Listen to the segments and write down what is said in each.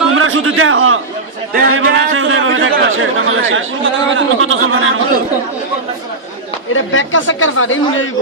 তোমরা শুধু দেখো কত চলবে না এটা ব্যাখ্যা সাক্ষার পাঠ এই মনে হইব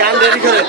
গান রেডি করে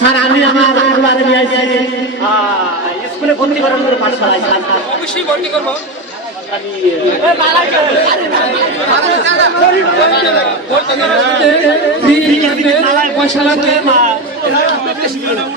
স্যার আমি আমার পরিবারে নিয়ে আসছি স্কুলে ভর্তি করার জন্য পাঠশালায় অবশ্যই ভর্তি করবো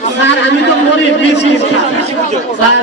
স্যার আমি তো মরি স্যার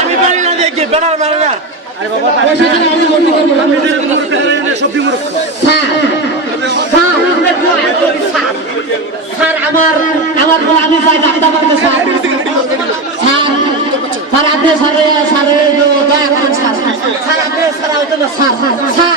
আমি পারি না দেখি বেড়ার পারে না স্যার আমার আমি চাই ডাক্তার পারবো স্যার স্যার আপনি স্যারে স্যারে দয়া করেন স্যার স্যার আপনি স্যার হয়তো না স্যার স্যার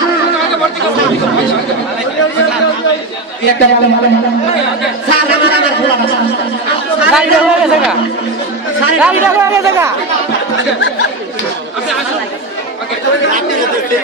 স্যার আমার ভুল আছে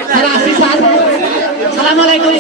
স্যার আসি স্যার সালাম আলাইকুম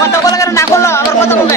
কথা বলে না বললো আবার কথা বলে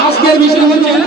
আজকের বিষয় হচ্ছে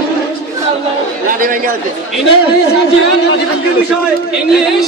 ইংলিশ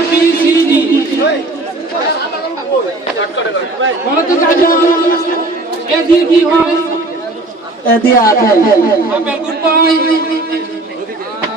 ABCD বলতো কাজল এ দিয়ে কি হয় এদি আছে আপেল গুড বয়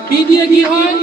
বি দিয়ে কি হয়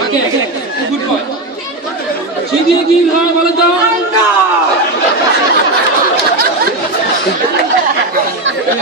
ওকে গুড বয় সি দিয়ে কি হয় বলতো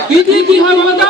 বি দিয়ে কি হয় বলতো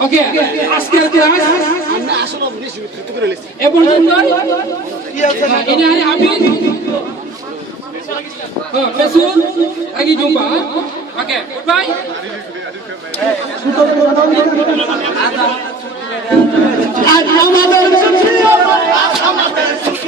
ওকে আজকের ক্লাস এ পর্যন্ত ini hari habis besok lagi jumpa oke goodbye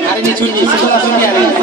hari ini cuti sekolah cuti hari ini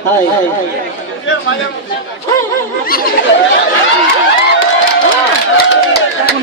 Hai.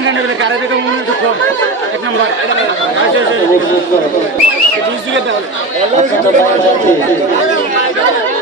Minute বলে কারে দেখে মনে তো কম এক নাম্বার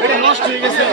এটা নষ্ট হয়ে গেছে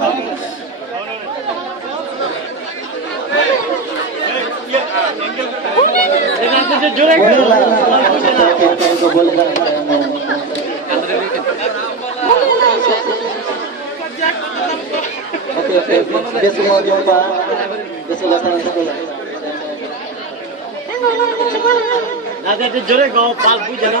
জোরে গাও পাল বুঝে না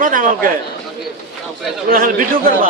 কথা আমাকে ভিডিও করবা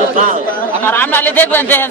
আর আমরা দেখবেন দেখেন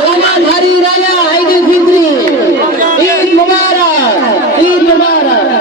তোমার হারি রায়া আইডি ফিত্রি ঈদ মুবারক ঈদ মুবারক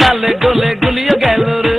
তালে গলে গুলিয়ে গেল রে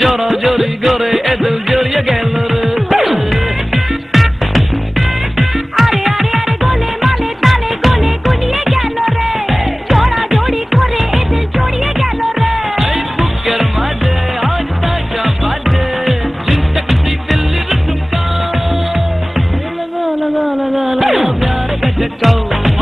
জোরা জোরি করে এদল জড়িয়ে গেল রে আরে আরে আরে গলে মালে তালে গলে গুলিয়ে গেল রে জোরা জড়ি করে এদল জড়িয়ে গেল রে এই বুকের মাঝে আজ তাজা বাজে চিন্তা কিসি দিল্লির ঠুমকা লগা লগা লগা লগা प्यार का झटका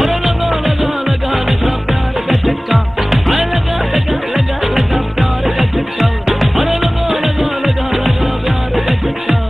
और लगा लगा लगा लगा प्यार का झटका लगा लगा लगा लगा प्यार का झटका और लगा लगा लगा लगा प्यार का झटका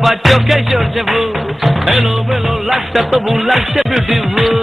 बच्चों के शोर से वो हेलो हेलो लगता तो वो लगता ब्यूटीफुल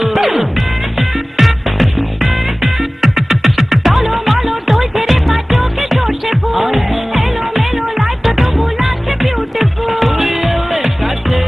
चलो मालो डोल तेरे बच्चों के शोर से फूल हेलो मेलो लाइफ तो वो लगता ब्यूटीफुल ये काटे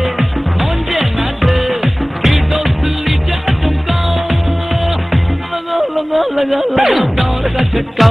मुझे ना दे कीटो सिल्ली जा तुमको लगा लगा लगा लगा प्यार का झटका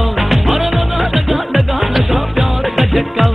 और लगा लगा लगा लगा प्यार का झटका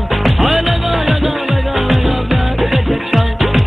और लगा लगा लगा लगा प्यार का झटका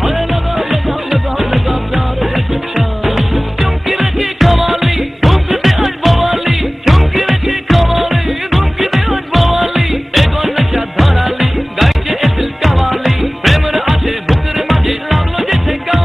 और लगा लगा लगा लगा प्यार का झटका चुमकी रखी कवाली घूमते आज बवाली चुमकी रखी कवाली घूमते आज बवाली एक और नशा धराली गायचे ए दिल कवाली प्रेम रे आशे बुकरे माझे लागलो जे ठेका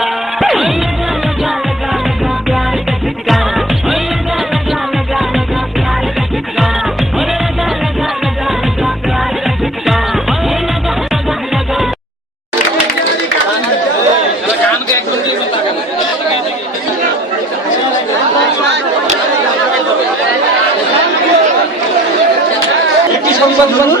একটি সংবাদ বলুন।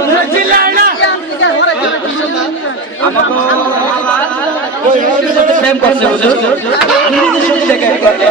প্রেম করছে হুজুর, নিজের সাথে দেখা করবে।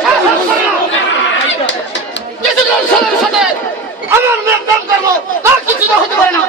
কিছুদিন ছেলের সাথে আমার মেয়ে প্রেম করবো, তার কিছু তো হতে পারে না,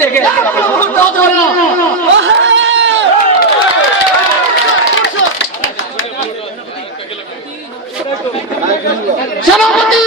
দেখে হতে পারে না। সেনাপতি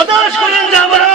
আদেশ করেন যাব না।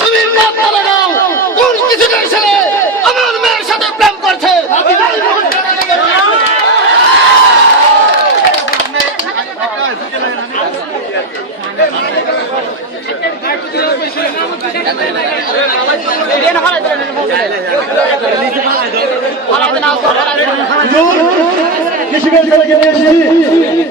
তুমি মেয়ে বলে নাও, কোন কিছুদিন ছেলে আমার মেয়ের সাথে প্রেম করছে।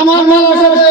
আমার মেয়ের সাথে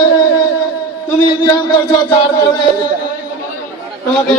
তুমি প্রেম করছো, তার কারণে তোমাকে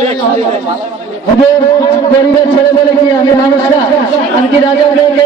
গরিবের ছেলে বলে কি আমি মানুষ না? আমি কি রাজার মেয়েকে,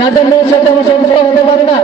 রাজার মেয়ের সাথে আমার সম্পর্ক হতে পারে না?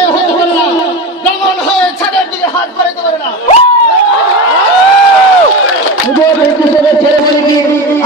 এ হতে পারে না, কেমন হয়ে ছাদের দিকে হাত বাড়াতে পারে না। ছেলে বলে কি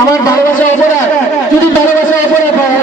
আমার ভালোবাসা অপরাধ? যদি ভালোবাসা অপরাধ হয়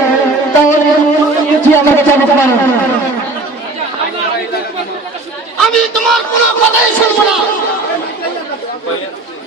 তাহলে কি আমাকে চাপতে পারে? আমি তোমার কোনো কথাই শুনবো না।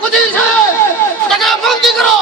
উজির সাহেব, তাকে বন্দি করো।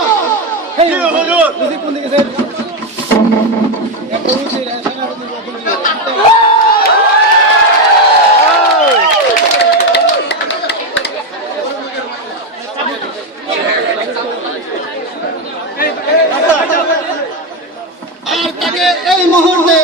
আর তাকে এই মুহূর্তে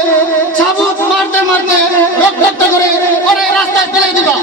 চাবুক মারতে মারতে রক্তাক্ত করে পরে রাস্তায় ফেলে দিবা।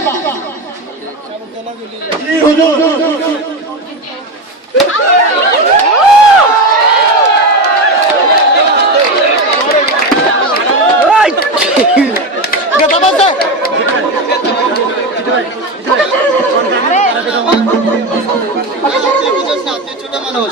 ছোট মানুষ,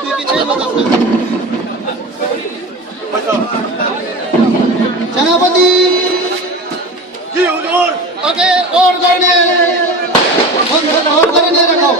তুই কিছুই বুঝিস না। সেনাপতি ওকে ওর ঘরে নিয়ে রাখো।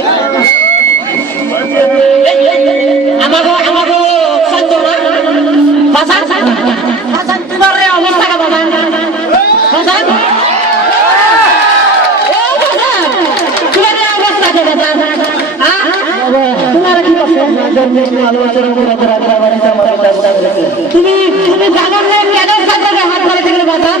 তুমি জানো না কেন সাথে হাত ধরে থেকে বাজান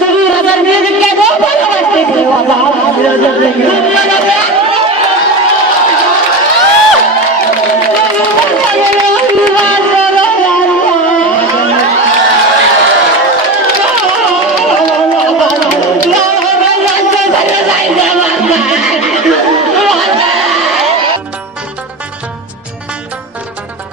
তুমি রাজার মেয়েকে কেন ভালোবাসতে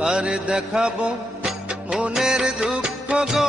কারে দেখাবো মনের দুঃখ গো,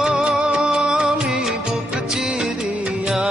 আমি বুক চিরিয়ে রইয়া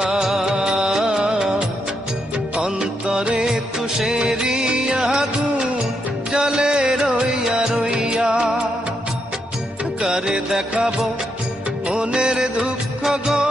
অন্তরে তুষেরি আগুন জলে রইয়া রইয়া কারে দেখাবো মনের দুঃখ গো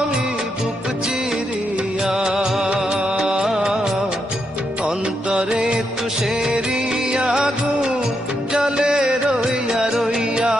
আমি বুক চিরিয়া অন্তরে তুষেরি আগুন জলে রইয়া রইয়া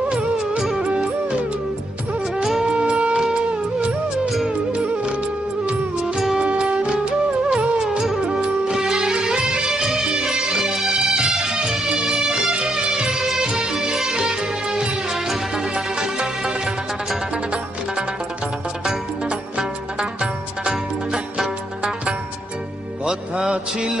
কথা ছিল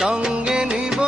সঙ্গে নিব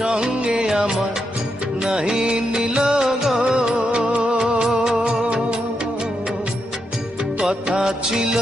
সঙ্গে আমার নাহি নিল গো কথা ছিল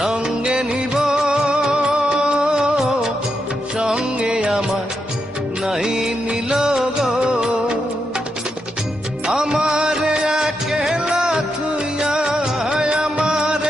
সঙ্গে নিব সঙ্গে আমার নাহি নিল গো আমার একেলা থুইয়া আমার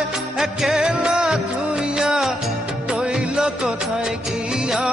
একেলা থুইয়া রইল কোথায় গিয়া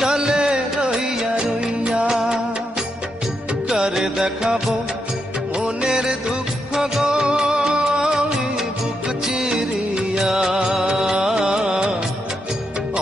জলে রইয়া রইয়া করে দেখাবো মনের দুঃখ গো আমি বুক চিরিয়া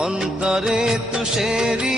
অন্তরে তুষেরি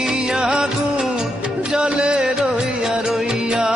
আগুন জলে রইয়া রইয়া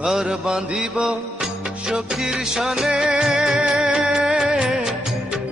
ঘর বাঁধিব সখীর সনে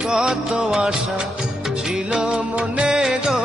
কত আশা ছিল মনে গো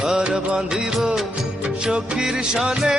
ঘর বাঁধিব সখীর সনে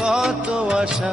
কত আশা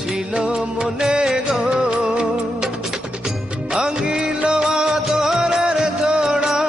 ছিল মনে গো ভাঙিল আদরের জোড়া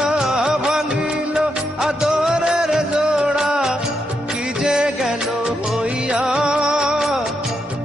ভাঙিল আদরের জোড়া কি যে গেল হইয়া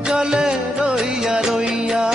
জলে রইয়া রইয়া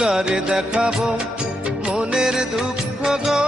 করে দেখাবো মনের দুঃখ গো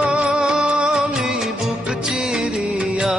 আমি বুক চিরিয়া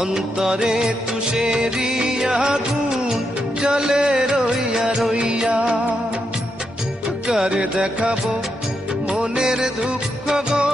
অন্তরে তুষেরি আগুন জলে রইয়া রইয়া করে দেখাবো মনের দুঃখ গো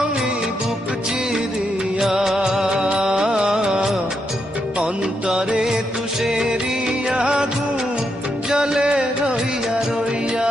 আমি বুক চিরিয়া অন্তরে তুষেরি আগুন জলে রইয়া রইয়া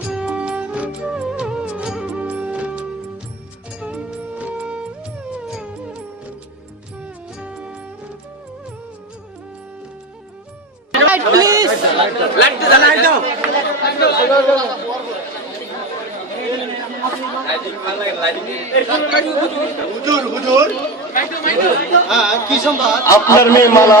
কি সংবাদ? আপনার মেয়ে মালা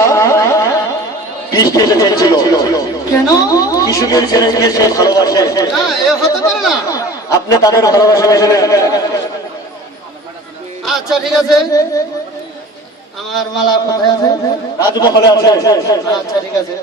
বিষ খেতে চেয়েছিল কেন? কিশোরের ছেলেকে সে ভালোবাসে না, এ হতে পারে না। আপনি তাদের ভালোবাসা বেছে নেন। আচ্ছা ঠিক আছে, আমার মালা কোথায় আছে? রাজমহলে আছে। আচ্ছা ঠিক আছে,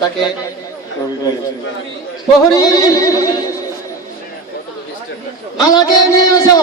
তাকে প্রহরী মালাকে নিয়ে আসো।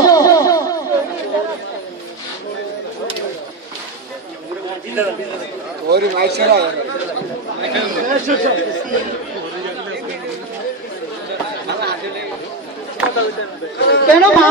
কেন মা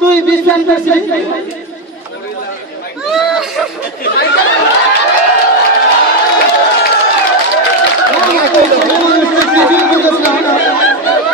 তুই বিশ্রাম করছিস?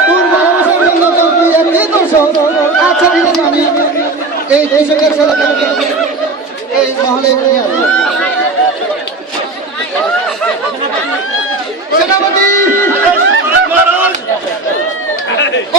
তোর ভালোবাসার জন্য তুই এমনি করছো। আচ্ছা ঠিক আছে, আমি এই কৃষকের ছেলেকে এই মহলে নিয়ে আসো। সেনাপতি,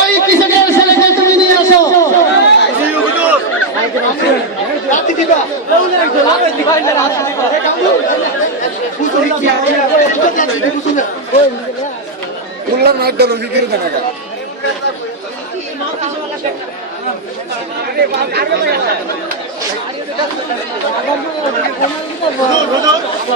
ওই কৃষকের ছেলেকে তুমি নিয়ে আসো।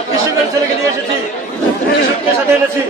কৃষকের ছেলেকে নিয়ে এসেছি, কৃষককে সাথে এনেছি।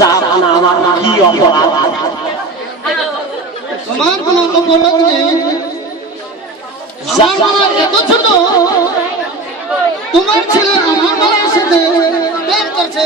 আমার কি অপরাধ? তোমার কোনো অপরাধ নেই। আমার গলা এত ছোট, তোমার ছেলে আমার গলার সাথে প্রেম করছে।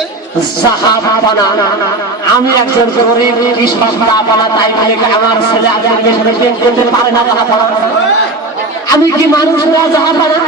আমি একজন গরিব কৃষক, তাই বলে আমার ছেলে আপনাদের সাথে প্রেম করতে পারে না? আমি কি মানুষ না? জাহাপানা,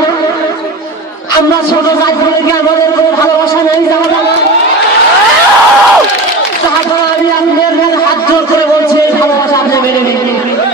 আমরা ছোট জাত বলে কি আমাদের কোনো ভালোবাসা নেই? জাহাপানা, আমি আপনাদের হাত জোর করে বলছি, ভালোবাসা আপনি মেনে নিন,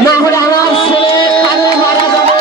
না হলে আমার ছেলে মারা যাবে।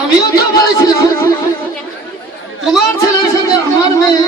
আমিও তো বলেছিলাম তোমার ছেলের সাথে আমার মেয়ে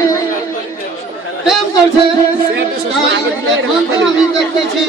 প্রেম করছে, তাই এখন তো আমি দেখতেছি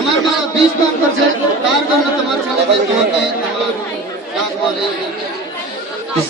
আমার মা বিষ পান করছে, তার জন্য তোমার ছেলেকে তোমাকে আমার ডাক বলে।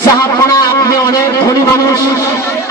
জাহাপনা, আপনি অনেক ধনী মানুষ,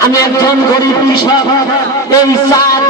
আমি একজন গরিব কৃষক। এই চাঁদ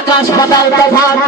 আকাশ পাতাল তফাৎ,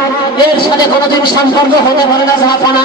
এর সাথে কোনোদিন সম্পর্ক হতে পারে না। জাহাপনা,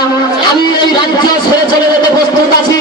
আমি এই রাজ্য ছেড়ে চলে যেতে প্রস্তুত আছি।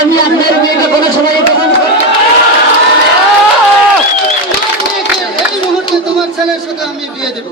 আমি আপনার মেয়েকে কোনো সময় গ্রহণ করব এই মুহূর্তে তোমার ছেলের সাথে আমি বিয়ে দেবো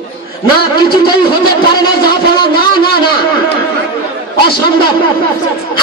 না। কিছুতেই হতে পারে না জাহাপনা, না না না, অসম্ভব।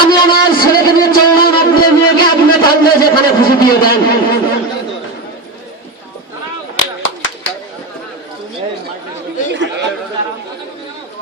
আমি আমার ছেলেকে নিয়ে চললাম, আপনার মেয়েকে আপনার ঠান্ডা যেখানে খুশি দিয়ে দেন।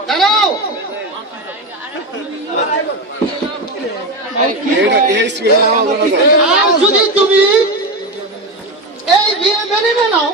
দাঁড়াও। আর যদি তুমি এই বিয়ে মেনে নাও,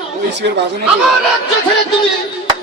আমার রাজ্য ছেড়ে তুমি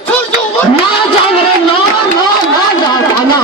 সূর্য না যাবেন, না না না জাহাপনা,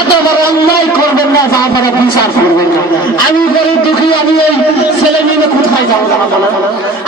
এত বড় অন্যায় করবেন না জাহাপনা, বিচার করবেন না। আমি গরিব দুঃখী, আমি এই ছেলে নিয়ে কোথায় যাবো জাহাপনা?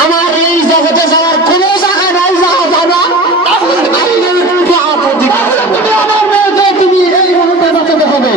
আমার এই জগতে যাওয়ার কোনো জায়গা নাই জাহাপনা। তুমি আমার মেয়েকে তুমি এই মুহূর্তে বাঁচাতে হবে।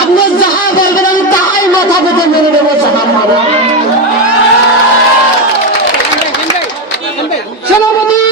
আপনি যাহা বলবেন আমি তাই মাথা পেতে মেনে নেবো জাহাপনা। সেনাপতি,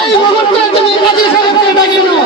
এই মুহূর্তে তুমি কাজী সাহেবকে ডাকিয়ে নাও।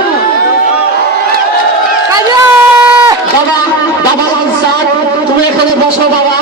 বাবা, বাবা লালসাদ, তুমি এখানে বসো বাবা।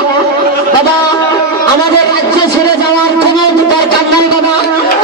বাবা, আমাদের রাজ্য ছেড়ে যাওয়ার কোনো দরকার নাই বাবা,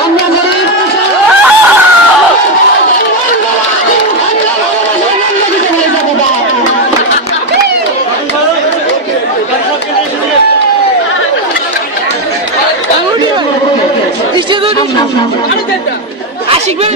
আমরা গরিব আশিক ভাই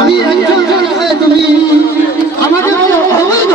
আমি একজন হয়ে তুমি আমাকে বলো অবৈধ।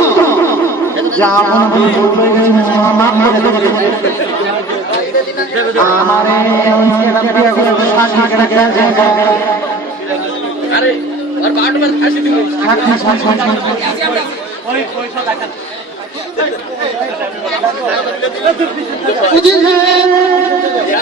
উচিত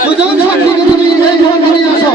সুজন সাক্ষীকে তুমি এই ঘরে নিয়ে আসো।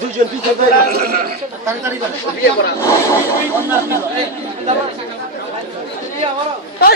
দুজন পিছনে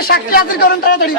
সাক্ষী হাজির করেন তাড়াতাড়ি।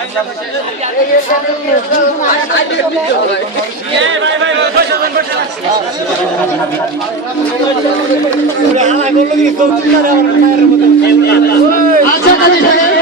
আচ্ছা কাজী সাহেব,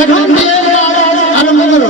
এখন বিয়ের আরম্ভ করো।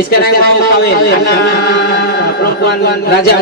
Iskan yang mau kawin karena perempuan raja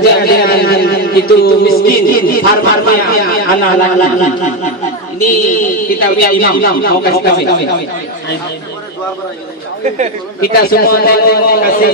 itu miskin, harta-hartanya anak laki-laki. Ini kita punya imam mau kasih kawin. Kita semua mau kasih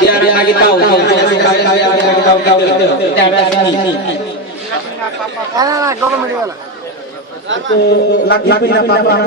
biar lagi tahu lagi tahu kita ada sini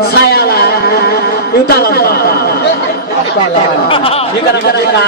saya lah utala jika mereka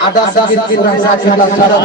ada sedikit kurang saja syarat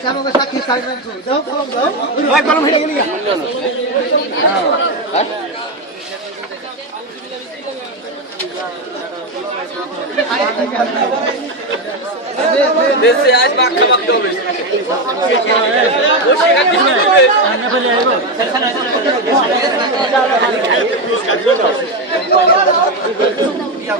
Sama ke sakit saya tu. Jauh tolong jauh. Baik kalau hilang ini. Desse आज बाका बाका होईल गोष्टी का किती आहे अन्य पण आहे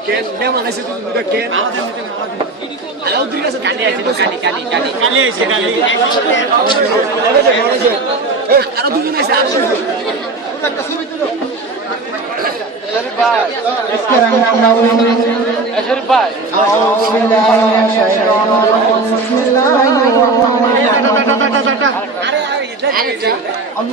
Ken, memang nasi itu udah Ken. Ada udah nasi kali aja, kali aja. Ada dulu nasi ada. Udah kasih itu dulu. Sekarang mau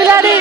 lari.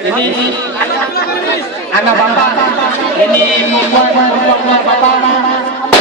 ini anak bapak, ini bapak,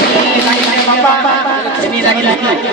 ini laki-laki, ini laki-laki.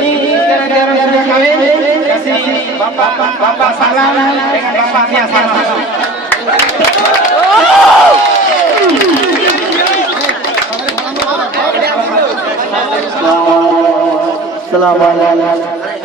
Ini gara-gara sudah kawin, kasih bapak salam dengan bapaknya salam.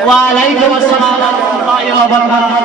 Waalaikumsalam warahmatullahi wabarakatuh.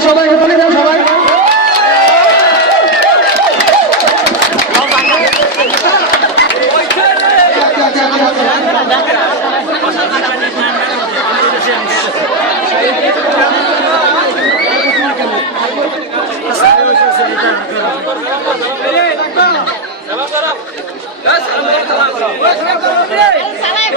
সবাই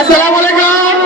Assalamualaikum.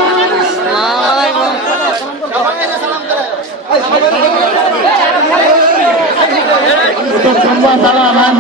Untuk semua salaman.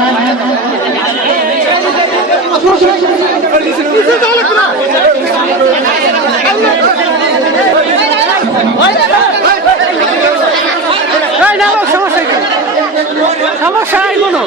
সমস্যা নাই কোনো।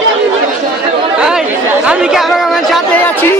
আমি কি আমার সাথে আছি?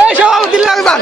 এই সভাপতি লাগবেন।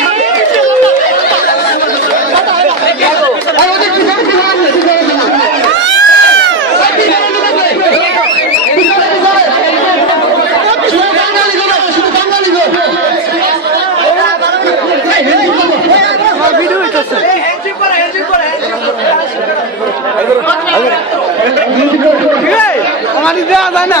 যায় না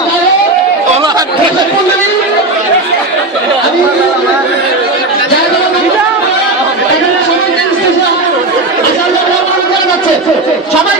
সবাই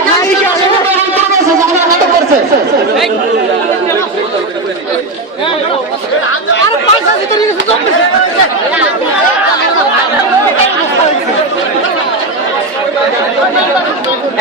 করছে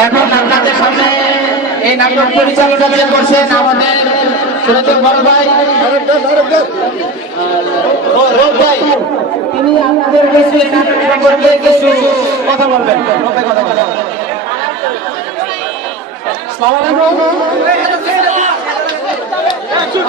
এখন আপনাদের সামনে এই নাটক পরিচালনা করছেন আমাদের সুরতের বড় ভাই তিনি আপনাদের কিছু এই নাটক সম্পর্কে কিছু কথা বলবেন।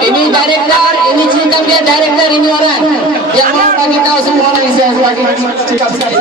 ini director, ini cerita dia director, ini orang yang mau bagi tahu semua orang yang saya bagi cerita sekali.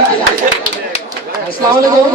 Assalamualaikum,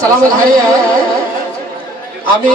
Selamat hari ya. আমি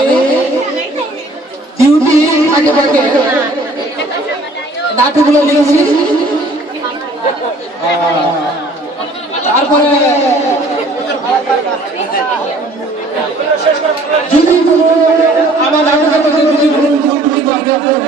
ডিউটি আগে আগে নাটকগুলো লিখেছি, তারপরে যদি আমার নাটকের মধ্যে যদি কোনো ভুল ত্রুটি আপনারা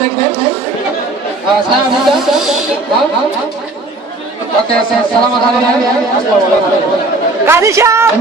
দেখবেন। ওকে, সালামাত আলাইকুম। কাজী সাহেব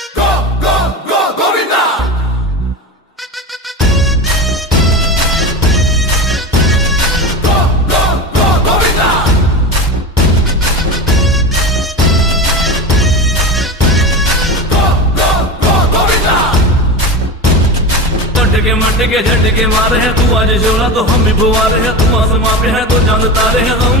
के झटके मारे हैं तू आज शोला तो हम भी फुवारे हैं, तू आसमां पे है तो चांद तारे हैं हम।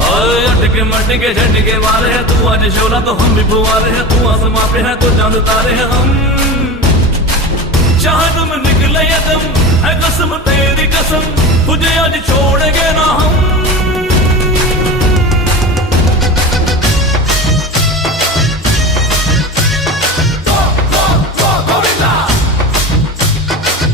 हाय अटके मटके झटके मारे हैं तू आज शोला तो हम भी फुवारे हैं, तू आसमां पे है तो चांद तारे हैं हम। चाहे तुम निकले या तुम है कसम तेरी कसम, तुझे आज छोड़ेंगे ना हम।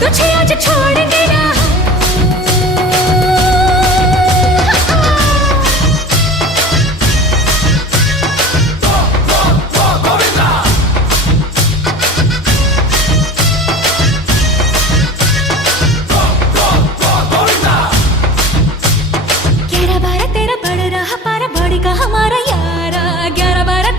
तुझे आज छोड़ेंगे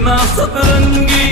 ना सतरंगी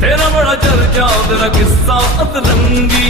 तेरा बड़ा चर्चा तेरा किस्सा अतरंगी।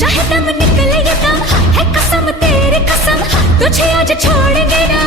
चाहे दम निकले ये दम है कसम तेरी कसम, तुझे आज छोड़ेंगे ना।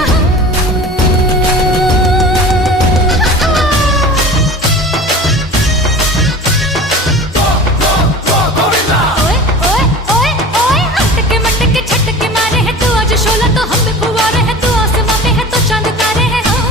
ओए ओए ओए ओए अटके मटके छटके मारे हैं तू आज शोला तो हम भी फुवारे हैं, तू आसमां पे है तो चांद तारे हैं हम।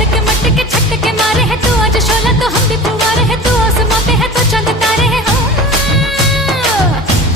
अटके मटके छटके मारे हैं तू आज शोला तो हम भी फुवारे हैं, तू आसमां पे है तो चांद तारे हैं हम।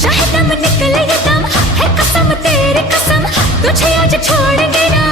चाहे दम निकले ये दम है कसम तेरी कसम, तुझे आज छोड़ेंगे ना।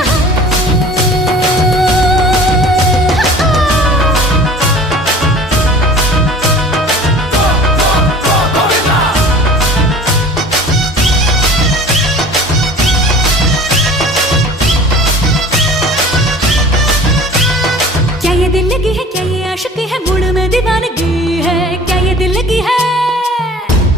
क्या ये दिल लगी है, क्या ये आशिकी है, मूड में दीवानगी है, क्या ये दिल लगी है।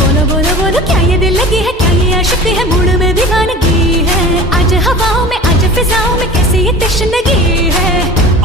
बोलो बोलो बोलो क्या ये दिल लगी है, क्या ये आशिकी है, मूड में दीवानगी है। आज हवाओं में आज फिजाओं में कैसी ये तशनगी है।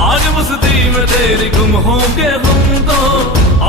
आज मस्ती में तेरी गुम होंगे हम तो,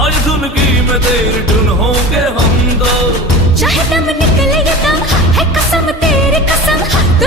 आज धुन की में तेरी धुन होंगे हम तो।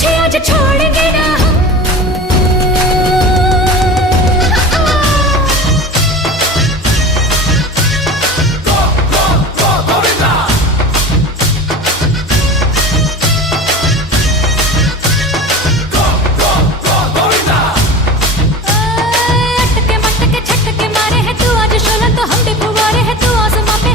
मुझे आज छोड़ेंगे ना